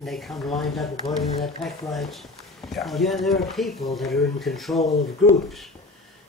They come lined up according to their pack rights. Yeah. Well, yeah, there are people that are in control of groups.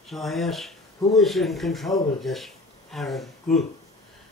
So I asked, who is in control of this Arab group?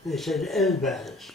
And they said, Elbaz.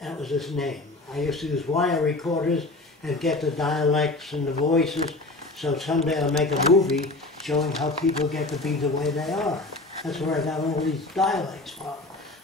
That was his name. I used to use wire recorders and get the dialects and the voices, so someday I'll make a movie showing how people get to be the way they are. That's where I got all these dialects from.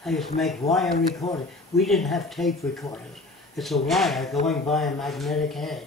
I used to make wire recorders. We didn't have tape recorders. It's a wire going by a magnetic head.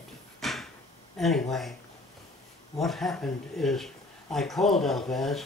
Anyway, what happened is I called Elbaz.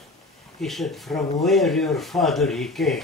He said, from where your father he came.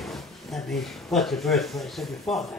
That means, what's the birthplace of your father?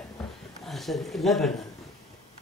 I said, Lebanon.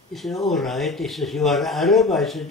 He said, all right. He says, you are Arab? I said,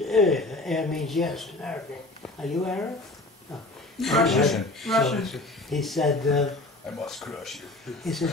means yes in Arabic. Are you Arab? No. Russian. Russian. So he said, I must crush you.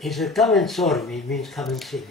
He said, come and saw me. It means come and see me.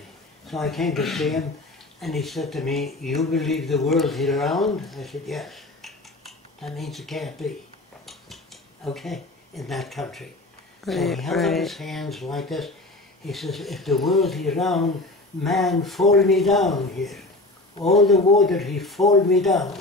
So I came to see him, and he said to me, you believe the world is round? I said, yes. That means it can't be. Okay? In that country. So he held up his hands like this. He says, if the world is round, man fall me down here. All the water, he fall me down.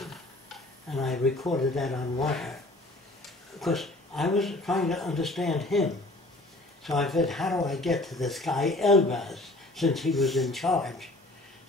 And I recorded that on wire. Because I was trying to understand him. So I said, how do I get to this guy, Elbaz, since he was in charge?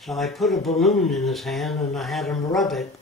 So I put a balloon in his hand and I had him rub it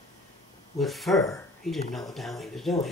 with fur. He didn't know what the hell he was doing.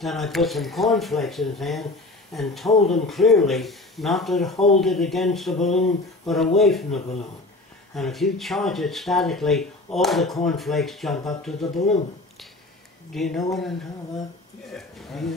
Then I put some cornflakes in his hand and told him clearly not to hold it against the balloon, but away from the balloon. And if you charge it statically, all the cornflakes jump up to the balloon. Do you know what I'm talking about? Yeah.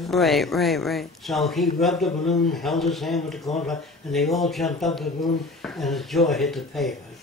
Right. So he rubbed the balloon, held his hand with the cornflakes, and they all jumped up the balloon, and his jaw hit the pavement.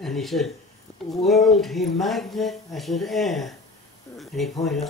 And he said, world, he magnet? I said, yeah. And he pointed,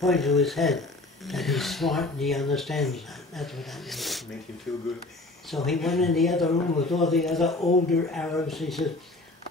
pointed to his head. That he's smart and he understands that. That's what that means. Make him feel good. So he went in the other room with all the other older Arabs. He said,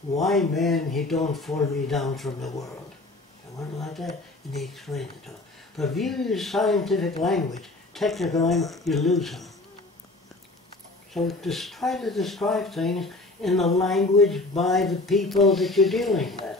why man he don't fall me down from the world? I went like that, and he explained it to him. But if you use scientific language, technical language, you lose him. So just try to describe things in the language by the people that you're dealing with.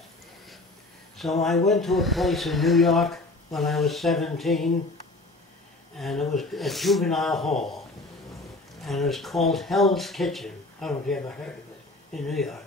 So I went to a place in New York when I was 17, and it was a juvenile hall, and it was called Hell's Kitchen. I don't know if you ever heard of it, in New York.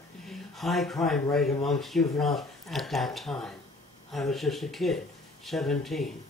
High crime rate amongst juveniles at that time. I was just a kid, 17.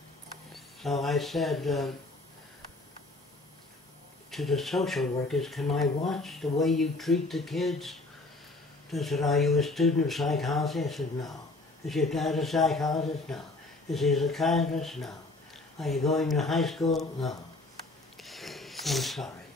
So I said to the social workers, can I watch the way you treat the kids? They said, are you a student of psychology? I said, no. Is your dad a psychologist? No. Is he a psychiatrist? No. Are you going to high school? No. I'm sorry.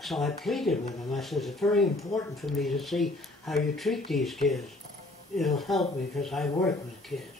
So I pleaded with him. I said, it's very important for me to see how you treat these kids. It'll help me because I work with kids.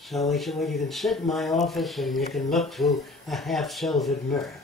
So he said, well, you can sit in my office and you can look through a half-silvered mirror.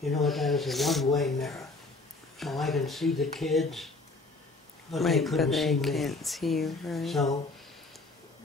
You know what that is? A one-way mirror. So I can see the kids, but they couldn't see me. Can't see you, right. So,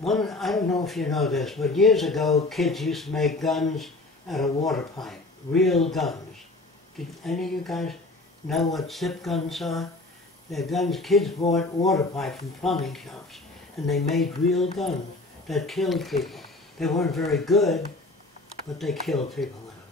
I don't know if you know this, but years ago, kids used to make guns out of water pipe, real guns. Did any of you guys know what zip guns are? They're guns kids bought water pipe from plumbing shops, and they made real guns that killed people. They weren't very good, but they killed people with them.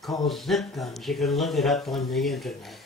Called zip guns. You can look it up on the internet.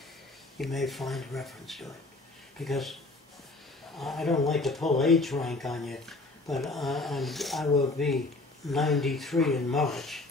You may find a reference to it. Because I don't like to pull age rank on you, but I will be 93 in March.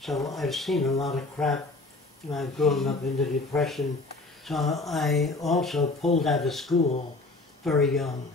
So I've seen a lot of crap, and I've grown up into depression. So I also pulled out of school very young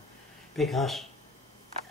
because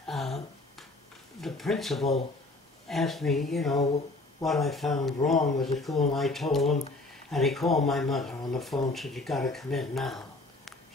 the principal asked me, you know, what I found wrong with the school, and I told him, and he called my mother on the phone, said, you gotta come in now.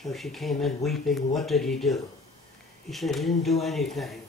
So she came in weeping. What did he do? He said he didn't do anything.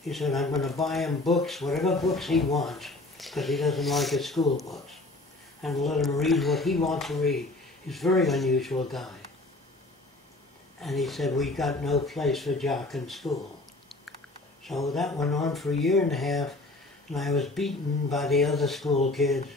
He said, I'm going to buy him books, whatever books he wants, because he doesn't like his school books, and let him read what he wants to read. He's a very unusual guy. And he said, we got no place for Jacque in school. So that went on for a year and a half, and I was beaten by the other school kids.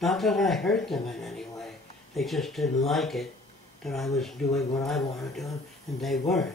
Not that I hurt them in any way, They just didn't like it that I was doing what I wanted to do, and they weren't.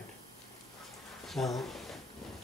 So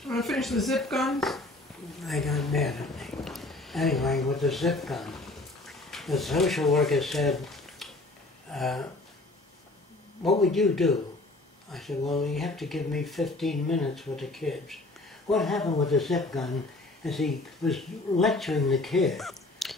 Want to finish the zip guns? they got mad at me. Anyway, with the zip gun, the social worker said, what would you do? I said, well, you have to give me 15 minutes with the kids. What happened with the zip gun is he was lecturing the kid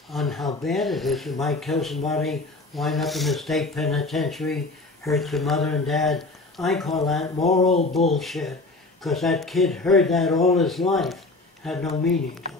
on how bad it is. You might kill somebody, wind up in the state penitentiary, hurt your mother and dad. I call that moral bullshit, because that kid heard that all his life, had no meaning to him.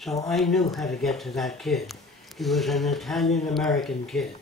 So I knew how to get to that kid. He was an Italian-American kid.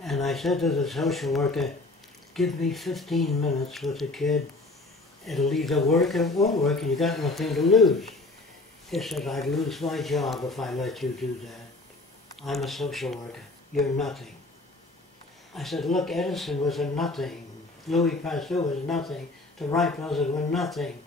And I said to the social worker, give me 15 minutes with the kid. It'll either work or it won't work, and you got nothing to lose. He said, I'd lose my job if I let you do that. I'm a social worker. You're nothing. I said, look, Edison was a nothing. Louis Pasteur was nothing. The Wright brothers were nothing.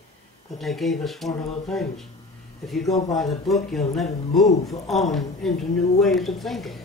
But they gave us wonderful things. If you go by the book, you'll never move on into new ways of thinking.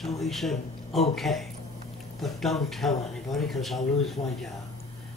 So he said, okay, but don't tell anybody because I'll lose my job.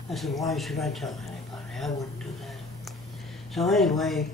I said, why should I tell anybody? I wouldn't do that. So anyway,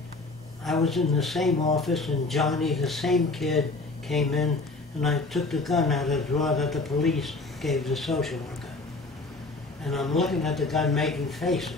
I was in the same office, and Johnny, the same kid, came in, and I took the gun out of the drawer that the police gave the social worker. And I'm looking at the gun making faces.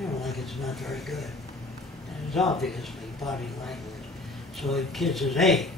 You know, like it's not very good. And it's obviously body language. So the kid says, hey,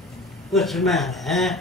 what's the matter, huh?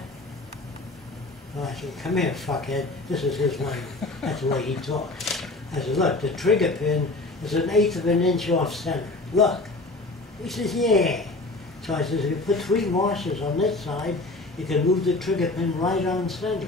So I said, come here, fuckhead. This is his language. That's the way he talks. I said, look, the trigger pin is 1/8 of an inch off center. Look. He says, yeah. So I said, if you put 3 washers on this side, you can move the trigger pin right on center.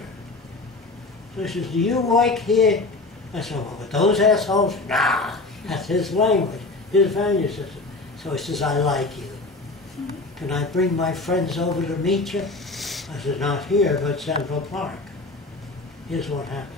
So he says, do you work here? I said, well, with those assholes? Nah. That's his language, his value system. So he says, I like you. Can I bring my friends over to meet you? I said, not here, but Central Park. Here's what happened.